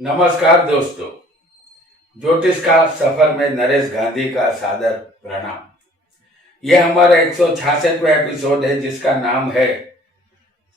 नमस्कार दोस्तों। ज्योतिष का सफर में नरेश गांधी का सादर प्रणाम। यह हमारा 166वां एपिसोड है जिसका नाम है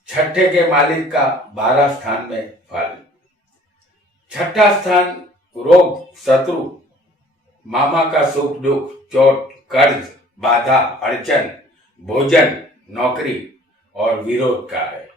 छठे के मालिक का 12 स्थान में फल। छठा स्थान रोग, शत्रु, मामा का सुख दुख, चोट, कर्ज, बाधा, अड़चन, भोजन, नौकरी और विरोध का है।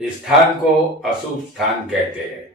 इस स्थान को अशुभ स्थान कहते हैं।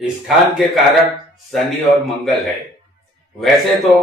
इस स्थान के कारक शनि और मंगल है। वैसे तो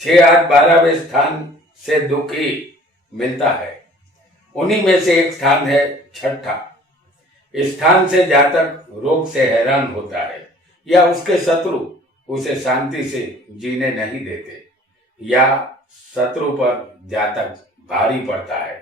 6, 8, 12वें स्थान से दुख ही मिलता है। उन्हीं में से एक स्थान है छठा। इस स्थान से जातक रोग से हैरान होता है या उसके शत्रु उसे शांति से जीने नहीं देते या शत्रु पर जातक भारी पड़ता है।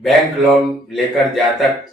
बैंक लोन लेकर जातक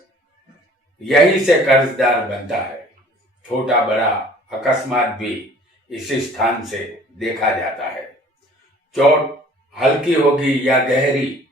यहीं से कर्जदार बनता है। छोटा बड़ा अकस्मात भी इसी स्थान से देखा जाता है। चोट हल्की होगी या गहरी,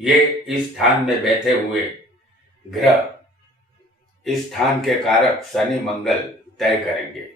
ये इस स्थान में बैठे हुए ग्रह इस स्थान के कारक शनि मंगल तय करेंगे।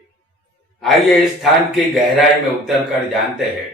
आइए इस स्थान की गहराई में उतरकर जानते हैं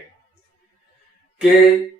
कि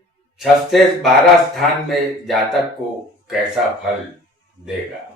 6 से 12 स्थान में जातक को कैसा फल देगा।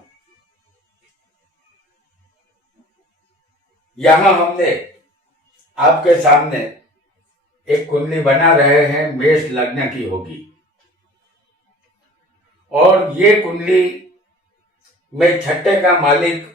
यहां हमने आपके सामने एक कुंडली बना रहे हैं, मेष लग्न की होगी और ये कुंडली में छठे का मालिक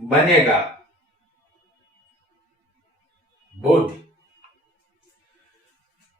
बनेगा बुध।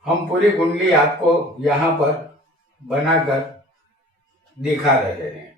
हम पूरी कुंडली आपको यहां पर बनाकर दिखा रहे हैं।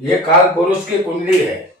ये काल पुरुष की कुंडली है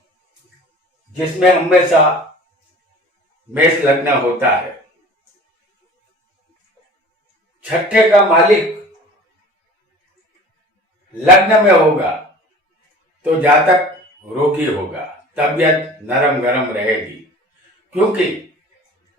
जिसमें हमेशा मेष लग्न होता है। छठे का मालिक लग्न में होगा तो जातक रोगी होगा, तबीयत नरम गरम रहेगी, क्योंकि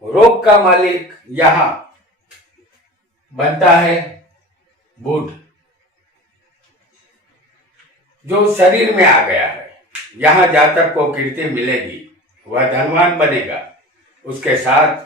रोग का मालिक यहां बनता है बुध जो शरीर में आ गया है। यहां जातक को कीर्ति मिलेगी, वह धनवान बनेगा, उसके साथ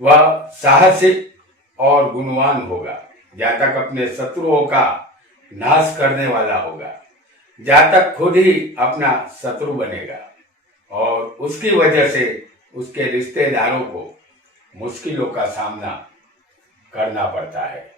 वह साहसिक और गुणवान होगा। जातक अपने शत्रुओं का नाश करने वाला होगा। जातक खुद ही अपना शत्रु बनेगा और उसकी वजह से उसके रिश्तेदारों को मुश्किलों का सामना करना पड़ता है।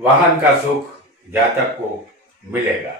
वाहन का सुख जातक को मिलेगा।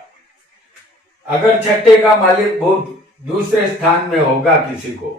अगर छठे का मालिक बुध दूसरे स्थान में होगा किसी को,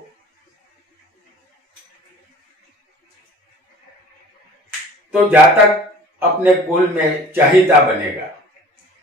तो जातक अपने कुल में चहीता बनेगा,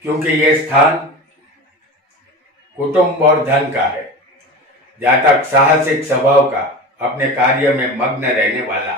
क्योंकि यह स्थान कुटुंब और धन का है। जातक साहसिक स्वभाव का, अपने कार्य में मग्न रहने वाला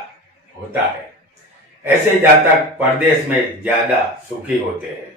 होता है। ऐसे जातक परदेश में ज्यादा सुखी होते हैं।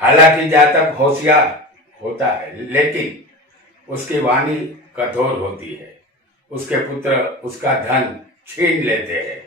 हालांकि जातक होशियार होता है, लेकिन उसकी वाणी कठोर होती है। उसके पुत्र उसका धन छीन लेते हैं।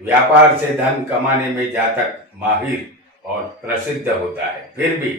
व्यापार से धन कमाने में जातक माहिर और प्रसिद्ध होता है, फिर भी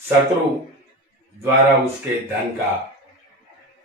शत्रु द्वारा उसके धन का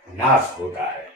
नाश होता है।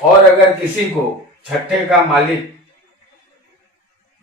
और अगर किसी को छठे का मालिक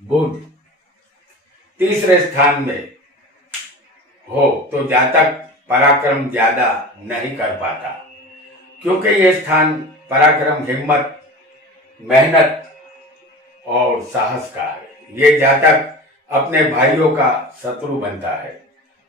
बुध तीसरे स्थान में हो तो जातक पराक्रम ज्यादा नहीं कर पाता, क्योंकि यह स्थान पराक्रम, हिम्मत, मेहनत और साहस का है। ये जातक अपने भाइयों का शत्रु बनता है।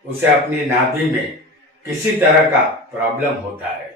उसे अपनी नाभि में किसी तरह का प्रॉब्लम होता है।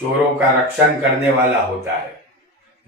चोरों का रक्षण करने वाला होता है।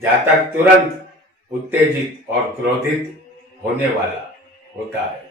जातक तुरंत उत्तेजित और क्रोधित होने वाला होता है।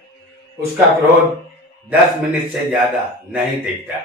उसका क्रोध 10 मिनट से ज्यादा नहीं टिकता।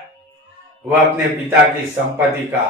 वह अपने पिता की संपत्ति का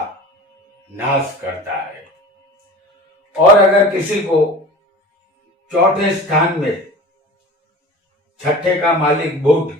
नाश करता है। और अगर किसी को चौथे स्थान में छठे का मालिक बुध,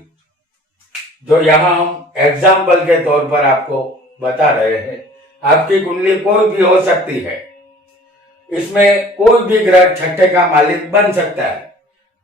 जो यहां हम एग्जाम्पल के तौर पर आपको बता रहे हैं, आपकी कुंडली कोई भी हो सकती है, इसमें कोई भी ग्रह छठे का मालिक बन सकता है।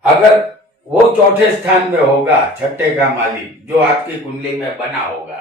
अगर वो चौथे स्थान में होगा, छठे का मालिक जो आपकी कुंडली में बना होगा,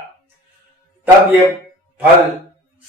तब ये फल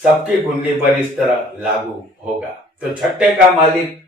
सबकी कुंडली पर इस तरह लागू होगा। तो छठे का मालिक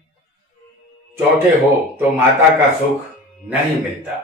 चौथे हो तो माता का सुख नहीं मिलता,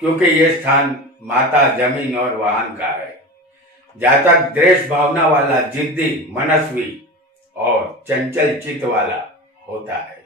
क्योंकि ये स्थान माता, जमीन और वाहन का है। जातक द्वेष भावना वाला, जिद्दी, मनस्वी और चंचल चित्त वाला होता है।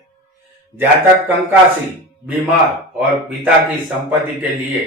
जातक कंकासी, बीमार और पिता की संपत्ति के लिए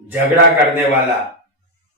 झगड़ा करने वाला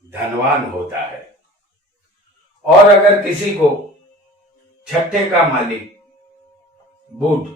धनवान होता है। और अगर किसी को छठे का मालिक बुध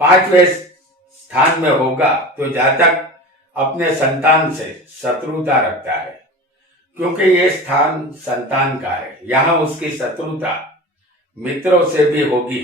5वें स्थान में होगा तो जातक अपने संतान से शत्रुता रखता है, क्योंकि ये स्थान संतान का है। यहाँ उसकी शत्रुता मित्रों से भी होगी।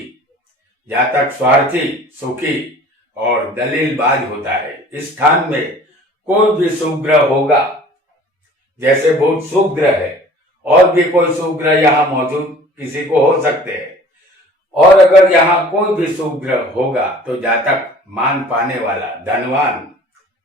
जातक स्वार्थी, सुखी और दलीलबाज होता है। इस स्थान में कोई भी शुभ ग्रह होगा, जैसे बुध शुभ ग्रह है, और भी कोई शुभ ग्रह यहाँ मौजूद किसी को हो सकते हैं। और अगर यहाँ कोई भी शुभ ग्रह होगा तो जातक मान पाने वाला, धनवान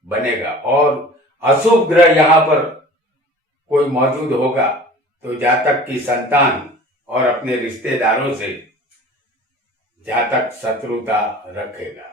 बनेगा। और अशुभ ग्रह यहाँ पर कोई मौजूद होगा तो जातक की संतान और अपने रिश्तेदारों से जातक शत्रुता रखेगा।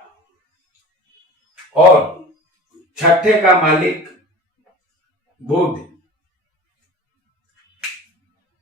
और छठे का मालिक बुध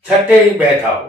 छठे ही बैठा हो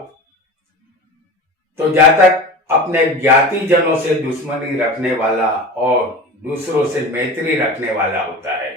तो जातक अपने ज्ञाति जनों से दुश्मनी रखने वाला और दूसरों से मैत्री रखने वाला होता है,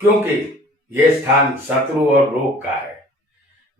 क्योंकि ये स्थान शत्रु और रोग का है।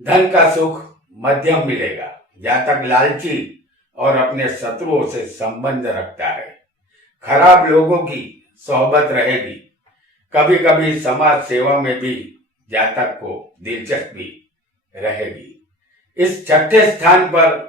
धन का सुख मध्यम मिलेगा। जातक लालची और अपने शत्रुओं से संबंध रखता है। खराब लोगों की सोहबत रहेगी। कभी कभी समाज सेवा में भी जातक को दिलचस्पी रहेगी। इस छठे स्थान पर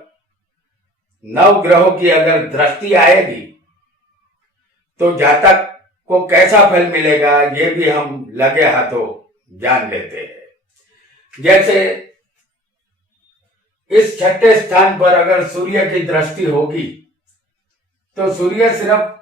9 ग्रहों की अगर दृष्टि आएगी तो जातक को कैसा फल मिलेगा, ये भी हम लगे हाथों जान लेते हैं। जैसे इस छठे स्थान पर अगर सूर्य की दृष्टि होगी तो सूर्य सिर्फ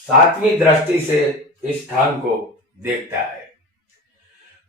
7वीं दृष्टि से इस स्थान को देखता है।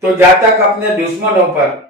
तो जातक अपने दुश्मनों पर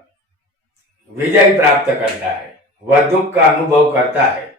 विजय प्राप्त करता है। वह दुख का अनुभव करता है।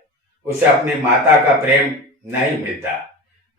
उसे अपनी माता का प्रेम नहीं मिलता।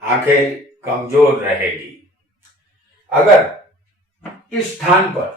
आंखें कमजोर रहेगी। अगर इस स्थान पर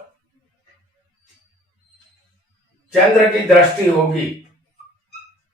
चंद्र की दृष्टि होगी,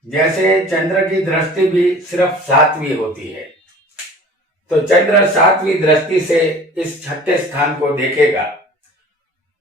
जैसे चंद्र की दृष्टि भी सिर्फ 7वीं होती है, तो चंद्र 7वीं दृष्टि से इस छठे स्थान को देखेगा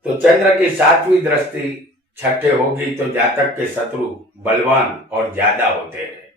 तो चंद्र की 7वीं दृष्टि छठे होगी तो जातक के शत्रु बलवान और ज्यादा होते हैं।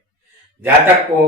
जातक को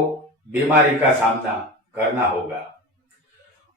बीमारी का सामना करना होगा।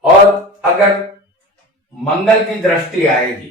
और अगर मंगल की दृष्टि आएगी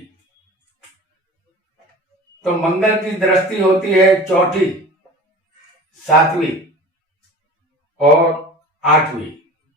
तो मंगल की दृष्टि होती है चौथी, 7वीं और 8वीं,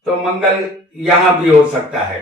तो मंगल यहां भी हो सकता है।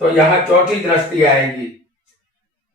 तो यहां चौथी दृष्टि आएगी,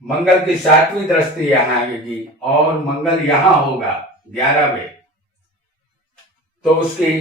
मंगल की 7वीं दृष्टि यहां आएगी और मंगल यहां होगा 11वें, तो उसकी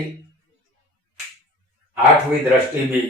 8वीं दृष्टि भी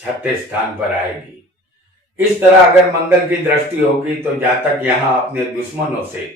छठे स्थान पर आएगी। इस तरह अगर मंगल की दृष्टि होगी तो जातक यहाँ अपने दुश्मनों से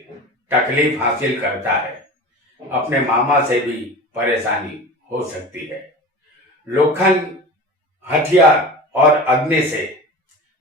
तकलीफ हासिल करता है। अपने मामा से भी परेशानी हो सकती है। लोखंड, हथियार और अग्नि से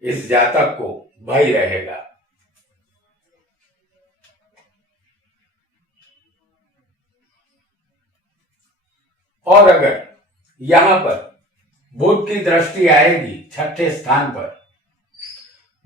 इस जातक को भय रहेगा। और अगर यहां पर बुध की दृष्टि आएगी छठे स्थान पर,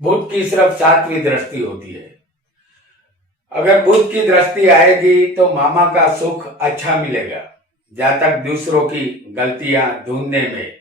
बुध की सिर्फ 7वीं दृष्टि होती है। अगर बुध की दृष्टि आएगी तो मामा का सुख अच्छा मिलेगा। जातक दूसरों की गलतियां ढूंढने में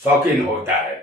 शौकीन होता है।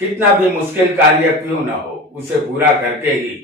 कितना भी मुश्किल कार्य क्यों न हो, उसे पूरा करके ही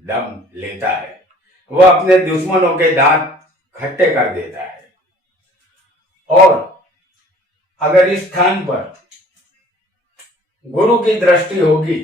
दम लेता है। वह अपने दुश्मनों के दांत खट्टे कर देता है। और अगर इस स्थान पर गुरु की दृष्टि होगी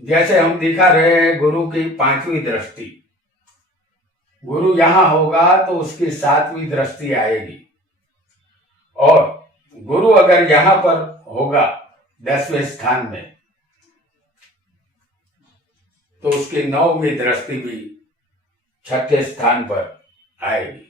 जैसे हम दिखा रहे हैं गुरु की पांचवी दृष्टि, गुरु यहां होगा तो उसकी सातवीं दृष्टि आएगी, और गुरु अगर यहां पर होगा 10वें स्थान में तो उसकी 9वीं दृष्टि भी 6ठे स्थान पर आएगी।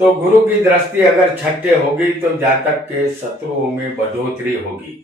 तो गुरु की दृष्टि अगर 6ठे होगी तो जातक के शत्रुओं में बढ़ोतरी होगी,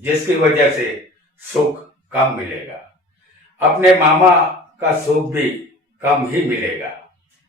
जिसकी वजह से सुख कम मिलेगा। अपने मामा का सुख भी कम ही मिलेगा,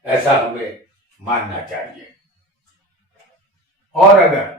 ऐसा हमें मानना चाहिए। और अगर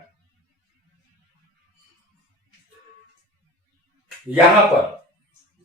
यहां पर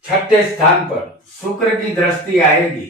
6ठे स्थान पर शुक्र की दृष्टि आएगी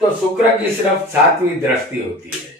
तो शुक्र की सिर्फ 7वीं दृष्टि होती है।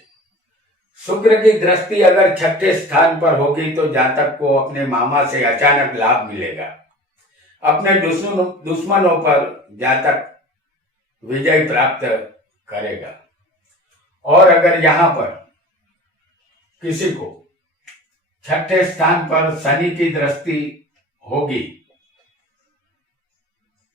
शुक्र की दृष्टि अगर 6ठे स्थान पर होगी तो जातक को अपने मामा से अचानक लाभ मिलेगा। अपने दुश्मनों पर जातक विजय प्राप्त करेगा। और अगर यहां पर किसी को 6ठे स्थान पर शनि की दृष्टि होगी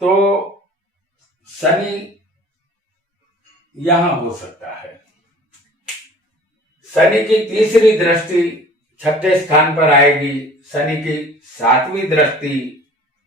तो शनि यहां हो सकता है। शनि की तीसरी दृष्टि 6ठे स्थान पर आएगी, शनि की 7वीं दृष्टि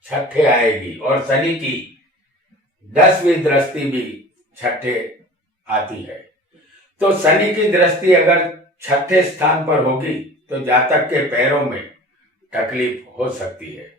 6ठे आएगी, और शनि की 10वीं दृष्टि भी 6ठे आती है। तो शनि की दृष्टि अगर 6ठे स्थान पर होगी तो जातक के पैरों में तकलीफ हो सकती है,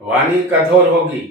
वाणी कठोर होगी,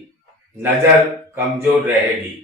नजर कमजोर रहेगी,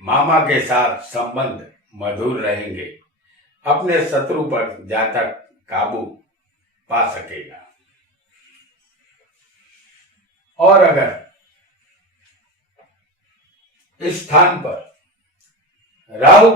मामा के साथ संबंध मधुर रहेंगे, अपने शत्रु पर जातक काबू पा सकेगा। और अगर इस स्थान पर राहु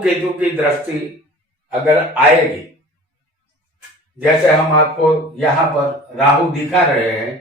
केतु की दृष्टि अगर आएगी, जैसे हम आपको यहां पर राहु दिखा रहे हैं,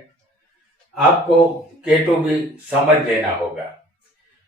आपको केतु भी समझ लेना होगा।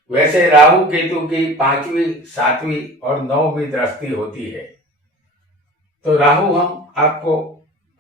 वैसे राहु केतु की 5वीं, 7वीं और 9वीं दृष्टि होती है। तो राहु हम आपको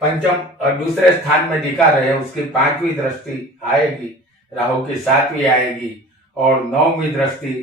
पंचम और दूसरे स्थान में दिखा रहे हैं, उसकी 5वीं दृष्टि आएगी, राहु की 7वीं आएगी, और 9वीं दृष्टि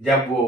जब वो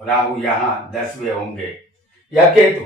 राहु यहां 10वें होंगे या केतु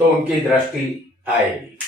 तो उनकी दृष्टि आएगी।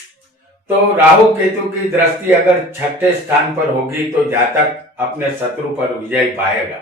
तो राहु केतु की दृष्टि अगर 6ठे स्थान पर होगी तो जातक अपने शत्रु पर विजय पाएगा,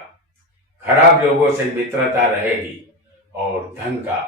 खराब लोगों से मित्रता रहेगी और धन का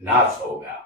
नाश होगा।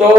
तो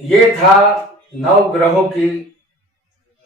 ये था 9 ग्रहों की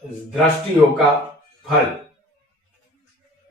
दृष्टियों का फल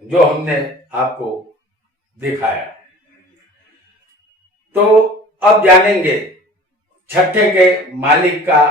जो हमने आपको दिखाया। तो अब जानेंगे 6ठे के मालिक का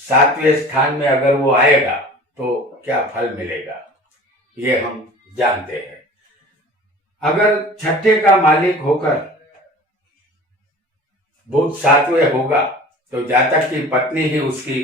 7वें स्थान में अगर वो आएगा तो क्या फल मिलेगा, ये हम जानते हैं। अगर 6ठे का मालिक होकर बुध 7वें होगा तो जातक की पत्नी ही उसकी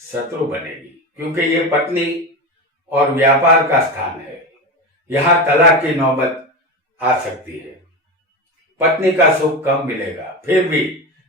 शत्रु बनेगी, क्योंकि ये पत्नी और व्यापार का स्थान है। यहां तलाक की नौबत आ सकती है, पत्नी का सुख कम मिलेगा। फिर भी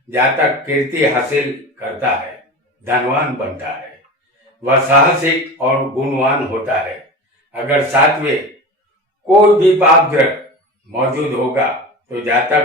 जातक कीर्ति हासिल करता है, धनवान बनता है, वह साहसिक और गुणवान होता है। अगर 7वें कोई भी पाप ग्रह मौजूद होगा तो जातक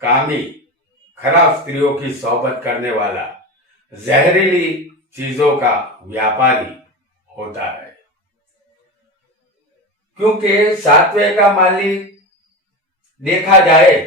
कामी, खराब स्त्रियों की सोहबत करने वाला, जहरीली चीजों का व्यापारी होता है। क्योंकि 7वें का मालिक देखा जाए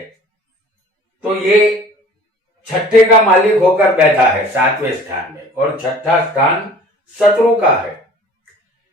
तो ये 6ठे का मालिक होकर बैठा है 7वें स्थान में, और 6ठा स्थान शत्रु का है।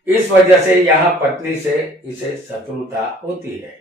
इस वजह से यहां पत्नी से इसे शत्रुता होती है।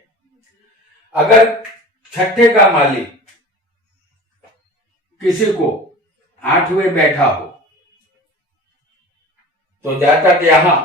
अगर 6ठे का मालिक किसी को 8वें बैठा हो तो जातक यहां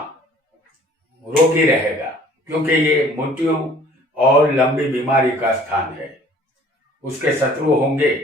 रोगी रहेगा, क्योंकि ये मृत्यु और लंबी बीमारी का स्थान है। उसके शत्रु होंगे,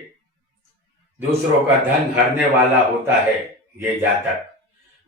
दूसरों का धन हरने वाला होता है ये जातक।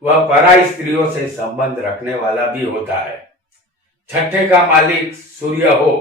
वह पराई स्त्रियों से संबंध रखने वाला भी होता है। छठे का मालिक सूर्य हो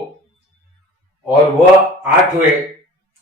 और वह 8वें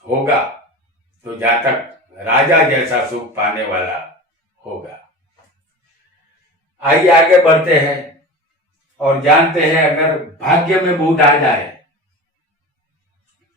होगा तो जातक राजा जैसा सुख पाने वाला होगा। आइए आगे बढ़ते हैं और जानते हैं, अगर भाग्य में बुध आ जाए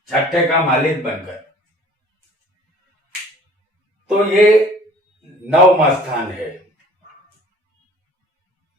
छठे का मालिक बनकर, तो ये 9वां स्थान है।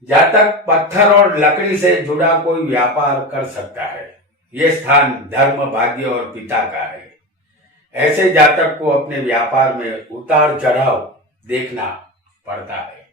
जातक पत्थर और लकड़ी से जुड़ा कोई व्यापार कर सकता है। ये स्थान धर्म, भाग्य और पिता का है। ऐसे जातक को अपने व्यापार में उतार चढ़ाव देखना पड़ता है।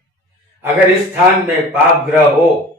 अगर इस स्थान में पाप ग्रह हो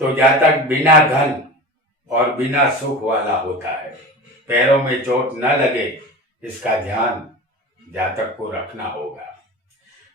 तो जातक बिना धन और बिना सुख वाला होता है। पैरों में चोट न लगे इसका ध्यान जातक को रखना होगा।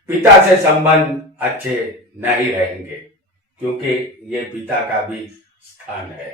पिता से संबंध अच्छे नहीं रहेंगे क्योंकि ये पिता का भी स्थान है।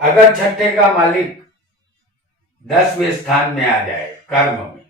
अगर छठे का मालिक 10वें स्थान में आ जाए कर्म में,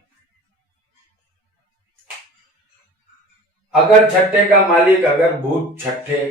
अगर छठे का मालिक, अगर बुध छठे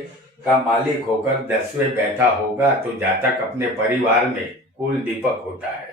का मालिक होकर 10वें बैठा होगा तो जातक अपने परिवार में कुल दीपक होता है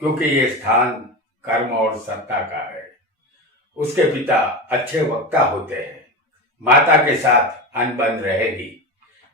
क्योंकि ये स्थान कर्म और सत्ता का है। उसके पिता अच्छे वक्ता होते हैं। माता के साथ अनबन रहेगी।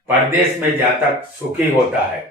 परदेश में जातक सुखी होता है।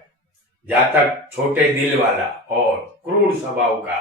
जातक छोटे दिल वाला और क्रूर स्वभाव का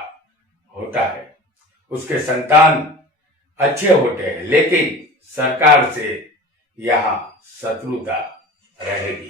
होता है। उसके संतान अच्छे होते हैं लेकिन सरकार से यहाँ शत्रुता रहेगी।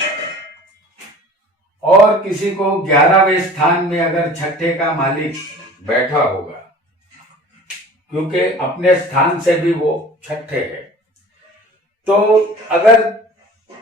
और किसी को 11वें स्थान में अगर छठे का मालिक बैठा होगा, क्योंकि अपने स्थान से भी वो छठे है, तो अगर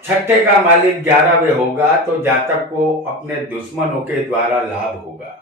छठे का मालिक 11वें होगा तो जातक को अपने दुश्मनों के द्वारा लाभ होगा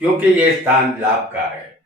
क्योंकि ये स्थान लाभ का है।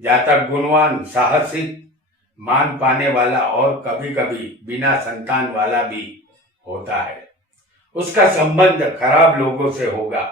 जातक गुणवान, साहसिक, मान पाने वाला और कभी कभी बिना संतान वाला भी होता है। उसका संबंध खराब लोगों से होगा।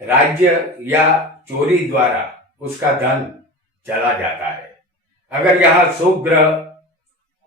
राज्य या चोरी द्वारा उसका धन चला जाता है। अगर यहाँ शुभ ग्रह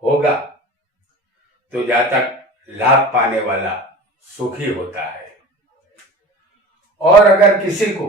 होगा तो जातक लाभ पाने वाला सुखी होता है। और अगर किसी को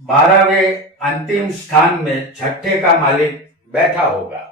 12वें अंतिम स्थान में छठे का मालिक बैठा होगा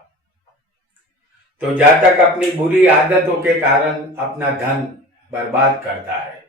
तो जातक अपनी बुरी आदतों के कारण अपना धन बर्बाद करता है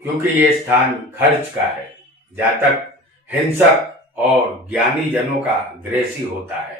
क्योंकि ये स्थान खर्च का है। जातक हिंसक और ज्ञानी जनों का द्वेषी होता है।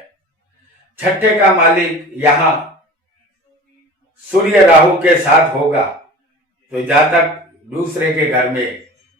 छठे का मालिक यहाँ सूर्य राहु के साथ होगा तो जातक दूसरे के घर में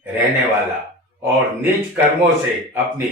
रहने वाला और नीच कर्मों से अपनी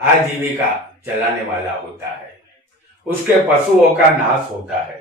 आजीविका चलाने वाला होता है। उसके पशुओं का नाश होता है,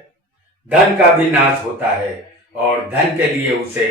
धन का भी नाश होता है और धन के लिए उसे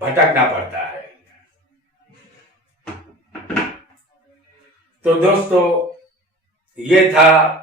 भटकना पड़ता है। तो दोस्तों, ये था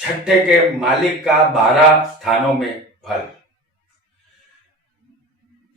छठे के मालिक का 12 स्थानों में फल।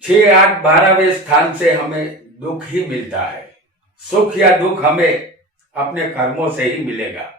6, 8, 12वें स्थान से हमें दुख ही मिलता है। सुख या दुख हमें अपने कर्मों से ही मिलेगा।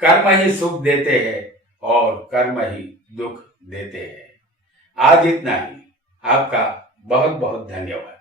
कर्म ही सुख देते हैं और कर्म ही दुख देते हैं। आज इतना ही। आपका बहुत बहुत धन्यवाद।